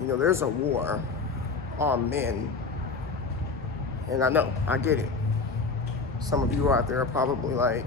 There's a war on men. And I know, I get it. Some of you out there are probably like,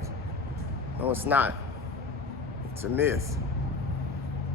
no, it's not. It's a myth.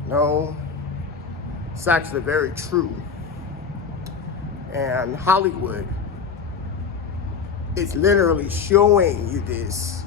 No, it's actually very true. And Hollywood is literally showing you this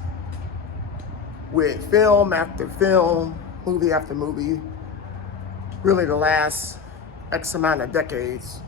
with film after film, movie after movie, really the last X amount of decades.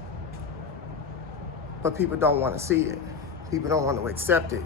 But people don't want to see it. People don't want to accept it.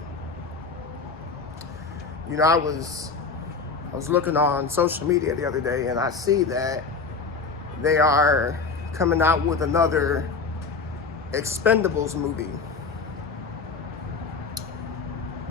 I was looking on social media the other day, and I see that they are coming out with another Expendables movie.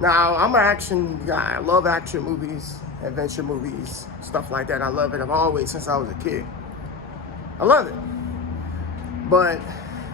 Now, I'm an action guy. I love action movies, adventure movies, stuff like that. I love it. I've always, since I was a kid. I love it. But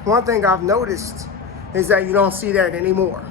one thing I've noticed is that you don't see that anymore.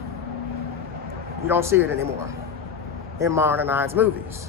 You don't see it anymore in modernized movies.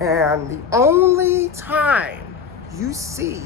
And the only time you see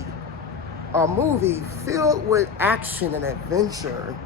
a movie filled with action and adventure,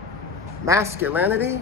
masculinity,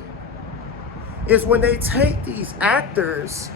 is when they take these actors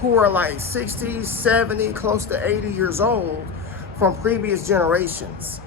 who are like 60, 70, close to 80 years old from previous generations.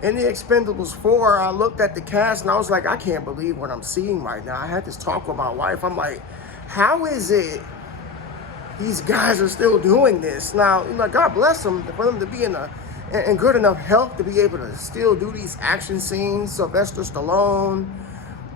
In the Expendables 4, I looked at the cast and I was like, I can't believe what I'm seeing right now. I had this talk with my wife. I'm like, how is it these guys are still doing this? Now, God bless them for them to be in good enough health to be able to still do these action scenes. Sylvester Stallone,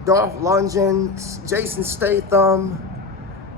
Dolph Lundgren, Jason Statham,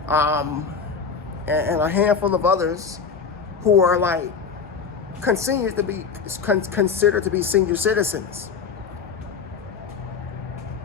and a handful of others who are like considered to be senior citizens.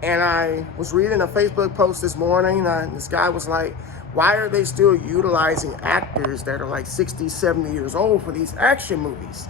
And I was reading a Facebook post this morning, and this guy was like, why are they still utilizing actors that are like 60, 70 years old for these action movies?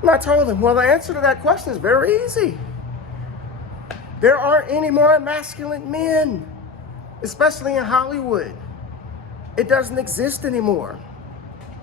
And I told him, well, the answer to that question is very easy. There aren't any more masculine men, especially in Hollywood. It doesn't exist anymore.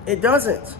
It doesn't.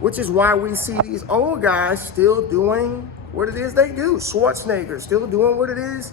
Which is why we see these old guys still doing what it is they do. Schwarzenegger still doing what it is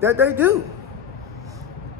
that they do.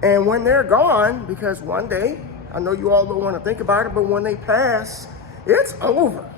And when they're gone, because one day, I know you all don't want to think about it, but when they pass, it's over.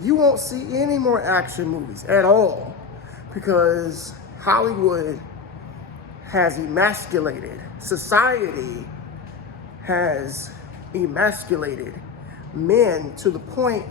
You won't see any more action movies at all, because Hollywood has emasculated, society has emasculated men to the point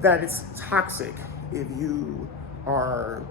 that it's toxic if you are,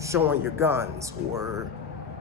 showing your guns or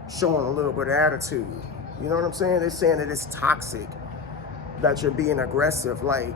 showing a little bit of attitude. You know what I'm saying? They're saying that it's toxic, that you're being aggressive. Like,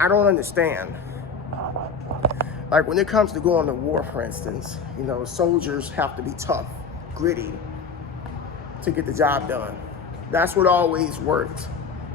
I don't understand. Like, when it comes to going to war, for instance, soldiers have to be tough, gritty to get the job done. That's what always worked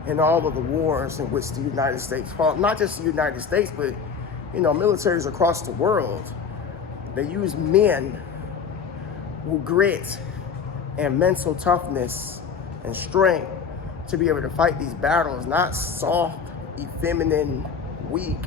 in all of the wars in which the United States fought. Not just the United States, but, militaries across the world. They use men with grit and mental toughness and strength to be able to fight these battles, not soft, effeminate, weak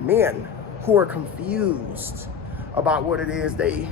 men who are confused about what it is they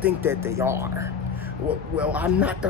think that they are. Well, I'm not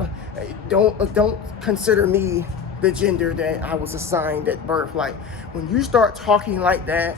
don't consider me the gender that I was assigned at birth. Like, when you start talking like that,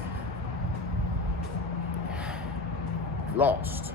lost.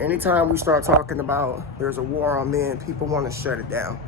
Anytime we start talking about there's a war on men, people want to shut it down.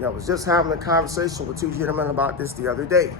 I was just having a conversation with two gentlemen about this the other day,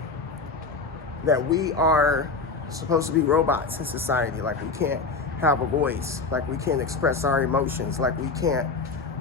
that we are supposed to be robots in society. Like, we can't have a voice, like we can't express our emotions, like we can't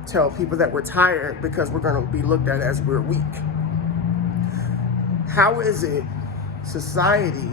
tell people that we're tired because we're going to be looked at as we're weak. How is it society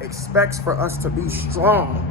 expects for us to be strong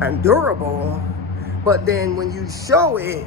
and durable, but then when you show it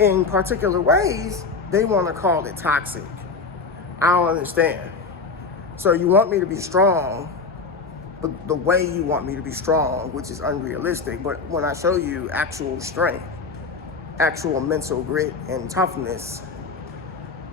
in particular ways, they want to call it toxic? I don't understand. So you want me to be strong, but the way you want me to be strong, which is unrealistic. But when I show you actual strength, actual mental grit and toughness,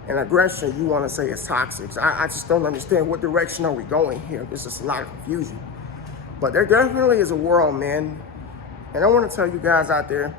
And aggression, you want to say is toxic. I just don't understand what direction are we going here. There's just a lot of confusion. But there definitely is a world, man. And I want to tell you guys out there,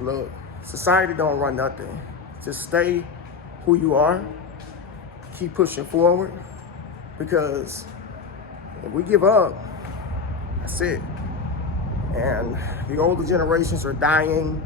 look, society don't run nothing. Just stay who you are. Keep pushing forward. Because if we give up, that's it. And the older generations are dying.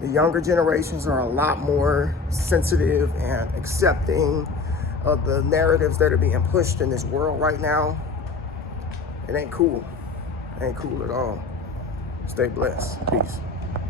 The younger generations are a lot more sensitive and accepting of the narratives that are being pushed in this world right now. It ain't cool. It ain't cool at all. Stay blessed. Peace.